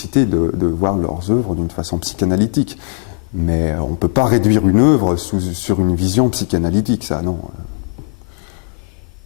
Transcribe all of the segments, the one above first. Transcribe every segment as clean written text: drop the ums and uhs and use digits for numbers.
excité de voir leurs œuvres d'une façon psychanalytique. Mais on ne peut pas réduire une œuvre sur une vision psychanalytique, ça, non.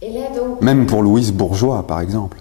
Et là, donc... Même pour Louise Bourgeois, par exemple.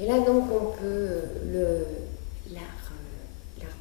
Et là, donc, on peut... L'art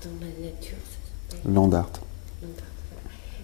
dans la nature, ça s'appelle. Land art.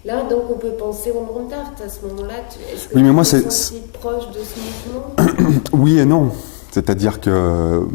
Là, donc, on peut penser au land art à ce moment-là. Est-ce que oui, mais moi, tu es senti proche de ce mouvement? Oui et non. C'est-à-dire que,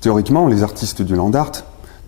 théoriquement, les artistes du land art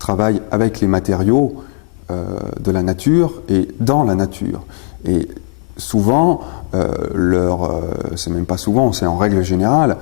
travaillent avec les matériaux de la nature et dans la nature. Et souvent, c'est même pas souvent, c'est en règle générale,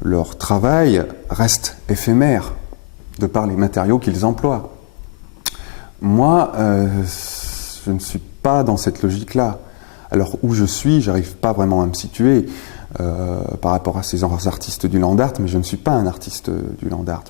leur travail reste éphémère de par les matériaux qu'ils emploient. Moi, je ne suis pas dans cette logique-là. Alors où je suis, j'arrive pas vraiment à me situer par rapport à ces artistes du land art, mais je ne suis pas un artiste du land art,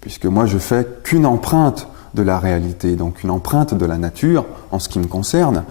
puisque moi je fais qu'une empreinte de la réalité, donc une empreinte de la nature en ce qui me concerne.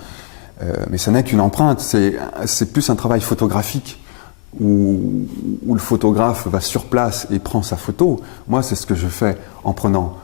Mais ce n'est qu'une empreinte, c'est plus un travail photographique où le photographe va sur place et prend sa photo. Moi, c'est ce que je fais en prenant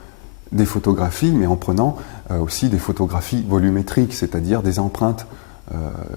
des photographies, mais en prenant aussi des photographies volumétriques, c'est-à-dire des empreintes,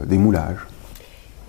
des moulages.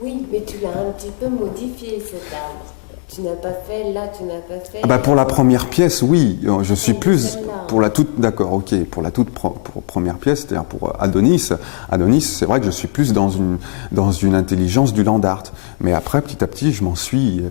Oui, mais tu l'as un petit peu modifié, cet arbre. Tu n'as pas fait, là, tu n'as pas fait... Pour la première pièce, oui. Je suis plus pour la toute... D'accord, ok. Pour la toute première pièce, c'est-à-dire pour Adonis. Adonis, c'est vrai que je suis plus dans une intelligence du land art. Mais après, petit à petit, je m'en suis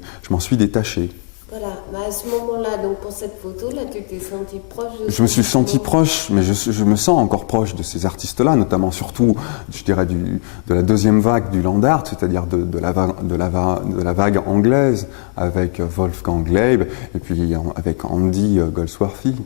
détaché. Voilà, mais à ce moment-là, donc pour cette photo-là, tu t'es senti proche de... Je me suis senti proche, mais je me sens encore proche de ces artistes-là, notamment surtout, je dirais, de la deuxième vague du land art, c'est-à-dire de la vague anglaise, avec Wolfgang Leib, et puis avec Andy Goldsworthy.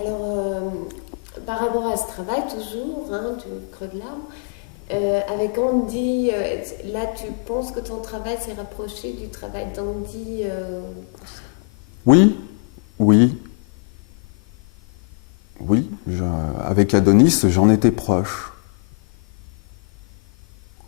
Alors, par rapport à ce travail, toujours, du creux de l'arbre, avec Andy, là, tu penses que ton travail s'est rapproché du travail d'Andy Oui. Avec Adonis, j'en étais proche.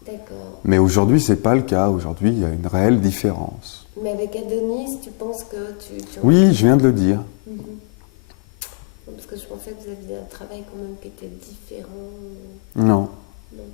D'accord. Mais aujourd'hui, c'est pas le cas. Aujourd'hui, il y a une réelle différence. Mais avec Adonis, tu penses que tu... Oui, je viens de le dire. Parce que je pensais que vous aviez un travail quand même qui était différent. Non. Non.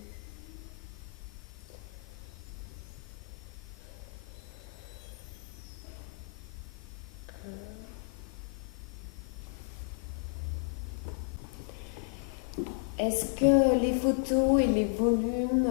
Est-ce que les photos et les volumes,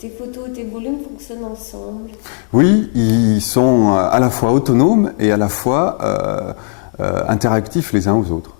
tes photos et tes volumes fonctionnent ensemble? Oui, ils sont à la fois autonomes et à la fois interactifs les uns aux autres.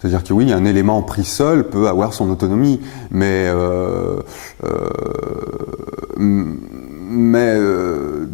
C'est-à-dire que oui, un élément pris seul peut avoir son autonomie, mais de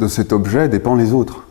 cet objet dépendent les autres.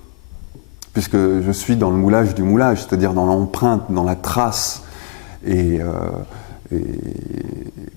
Puisque je suis dans le moulage du moulage, c'est-à-dire dans l'empreinte, dans la trace. Et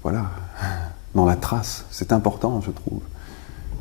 voilà, dans la trace, c'est important, je trouve.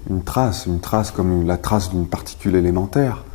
Une trace comme la trace d'une particule élémentaire.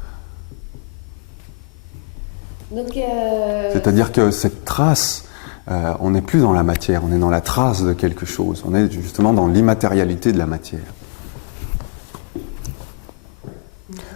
C'est-à-dire que cette trace, on n'est plus dans la matière, on est dans la trace de quelque chose. On est justement dans l'immatérialité de la matière.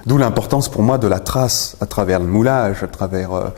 D'où l'importance pour moi de la trace à travers le moulage, à travers...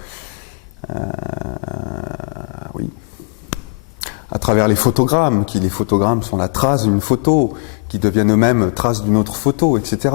à travers les photogrammes, les photogrammes sont la trace d'une photo, qui deviennent eux-mêmes trace d'une autre photo, etc.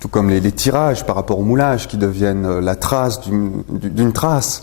Tout comme les tirages par rapport au moulage, qui deviennent la trace d'une trace.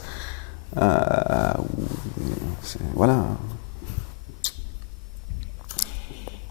Voilà.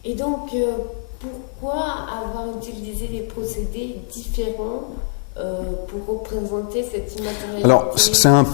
Et donc, pourquoi avoir utilisé des procédés différents pour représenter cette immatérialité? Alors, c'est un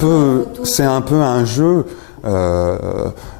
peu un jeu,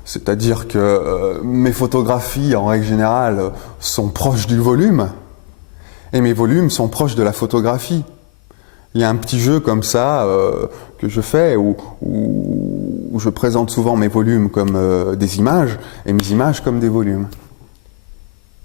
c'est-à-dire que mes photographies, en règle générale, sont proches du volume, et mes volumes sont proches de la photographie. Il y a un petit jeu comme ça que je fais, où je présente souvent mes volumes comme des images, et mes images comme des volumes.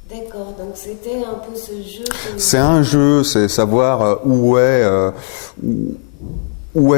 D'accord, donc c'était un peu ce jeu. C'est un jeu, c'est savoir où est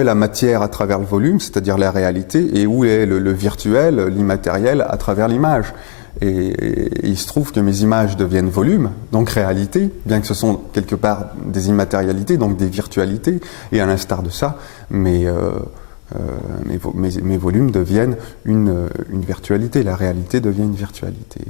la matière à travers le volume, c'est-à-dire la réalité, et où est le virtuel, l'immatériel à travers l'image. Et il se trouve que mes images deviennent volumes, donc réalité, bien que ce sont quelque part des immatérialités, donc des virtualités. Et à l'instar de ça, mes volumes deviennent une virtualité. La réalité devient une virtualité.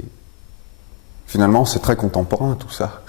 Finalement, c'est très contemporain tout ça.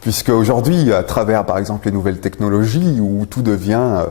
Puisque aujourd'hui, à travers par exemple les nouvelles technologies, où tout devient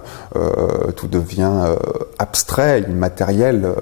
abstrait, immatériel,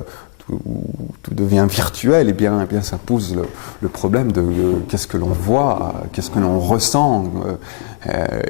tout devient virtuel, et bien ça pose le problème de qu'est-ce que l'on voit, qu'est-ce que l'on ressent,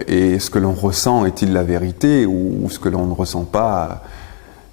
et ce que l'on ressent est-il la vérité, ou ce que l'on ne ressent pas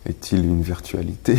est-il une virtualité?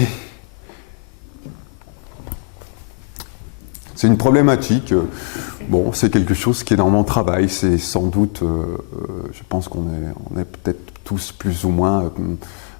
C'est une problématique. Bon, c'est quelque chose qui est dans mon travail. C'est sans doute, je pense qu'on est peut-être tous plus ou moins,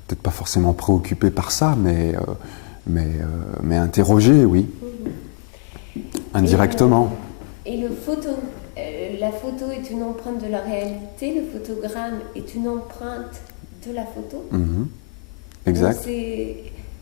peut-être pas forcément préoccupés par ça, mais interrogés, oui, indirectement. Et la photo est une empreinte de la réalité, le photogramme est une empreinte de la photo. Exact. Donc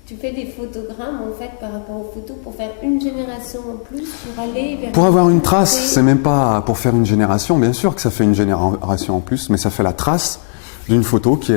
tu fais des photogrammes en fait par rapport aux photos pour faire une génération en plus, pour aller vers... Pour avoir une trace, c'est même pas pour faire une génération, bien sûr que ça fait une génération en plus, mais ça fait la trace d'une photo qui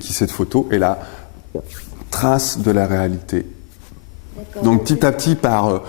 cette photo est la trace de la réalité. Donc petit à petit, par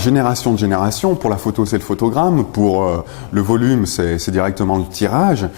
génération de génération, pour la photo c'est le photogramme, pour le volume c'est directement le tirage,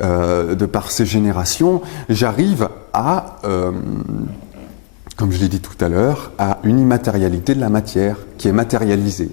de par ces générations, j'arrive à... comme je l'ai dit tout à l'heure, à une immatérialité de la matière qui est matérialisée.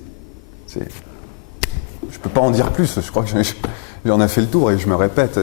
Je ne peux pas en dire plus, je crois que j'en ai fait le tour et je me répète.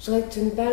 Je voudrais que tu me parles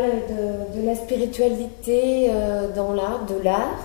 de la spiritualité dans l'art, de l'art.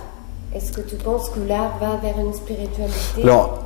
Est-ce que tu penses que l'art va vers une spiritualité? Alors,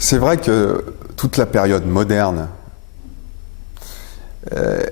c'est vrai que toute la période moderne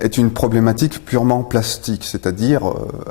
est une problématique purement plastique, c'est-à-dire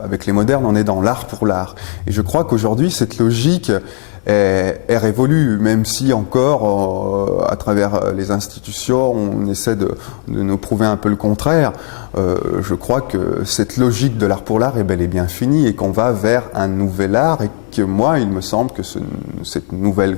avec les modernes on est dans l'art pour l'art. Et je crois qu'aujourd'hui cette logique est révolue, même si encore à travers les institutions on essaie de nous prouver un peu le contraire. Je crois que cette logique de l'art pour l'art est bel et bien finie et qu'on va vers un nouvel art, et que moi il me semble que cette nouvelle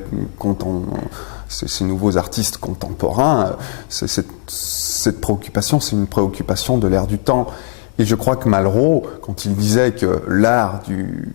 ces nouveaux artistes contemporains, cette préoccupation, c'est une préoccupation de l'ère du temps. Et je crois que Malraux, quand il disait que l'art du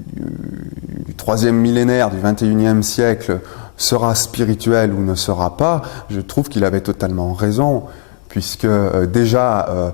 troisième millénaire du XXIe siècle sera spirituel ou ne sera pas, je trouve qu'il avait totalement raison, puisque déjà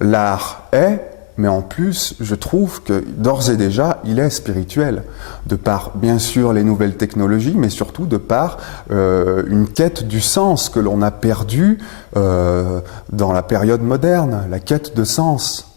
l'art est, mais en plus, je trouve que d'ores et déjà, il est spirituel, de par, bien sûr, les nouvelles technologies, mais surtout de par une quête du sens que l'on a perdue dans la période moderne, la quête de sens.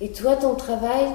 Et toi, ton travail,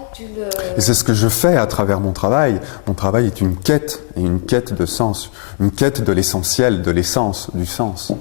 Et c'est ce que je fais à travers mon travail. Mon travail est une quête, et une quête de sens, une quête de l'essentiel, de l'essence, du sens.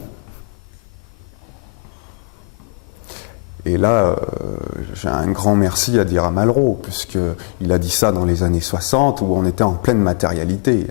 Et là, j'ai un grand merci à dire à Malraux, puisqu'il a dit ça dans les années 60, où on était en pleine matérialité.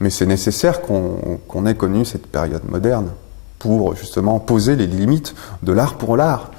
Mais c'est nécessaire qu'on ait connu cette période moderne pour justement poser les limites de l'art pour l'art.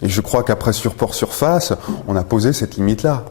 Et je crois qu'après Sur-Port Surface, on a posé cette limite-là.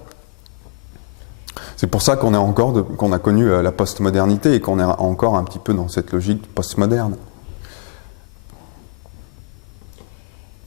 C'est pour ça qu'on a connu la postmodernité et qu'on est encore un petit peu dans cette logique postmoderne.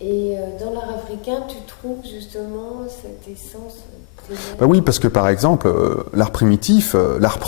Et dans l'art africain, tu trouves justement cette essence primaire? Ben oui, parce que par exemple, l'art primitif, l'art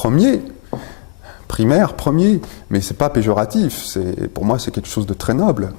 primaire, premier, mais c'est pas péjoratif. Pour moi, c'est quelque chose de très noble.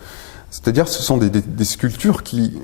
C'est-à-dire, ce sont des sculptures qui,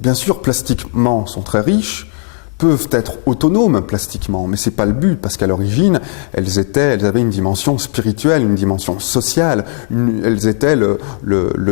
bien sûr, plastiquement, sont très riches, peuvent être autonomes plastiquement, mais c'est pas le but, parce qu'à l'origine, elles avaient une dimension spirituelle, une dimension sociale, elles étaient le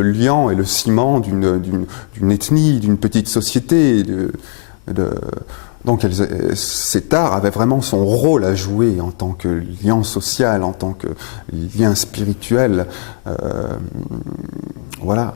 liant et le ciment d'une ethnie, d'une petite société. Donc cet art avait vraiment son rôle à jouer en tant que lien social, en tant que lien spirituel. Voilà.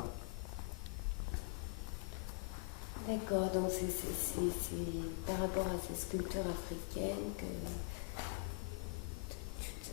D'accord, donc c'est par rapport à ces sculptures africaines que tu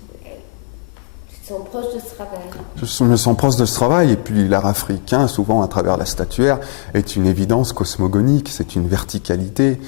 Tu te sens proche de ce travail. Je me sens proche de ce travail, et puis l'art africain, souvent à travers la statuaire, est une évidence cosmogonique, c'est une verticalité,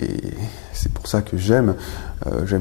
et c'est pour ça que j'aime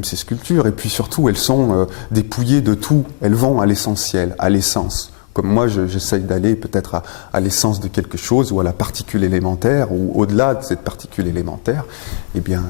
ces sculptures, et puis surtout elles sont dépouillées de tout, elles vont à l'essentiel, à l'essence. Comme moi, j'essaye d'aller peut-être à l'essence de quelque chose, ou à la particule élémentaire, ou au-delà de cette particule élémentaire, eh bien,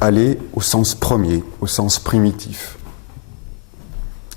aller au sens premier, au sens primitif,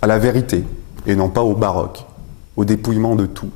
à la vérité, et non pas au baroque, au dépouillement de tout.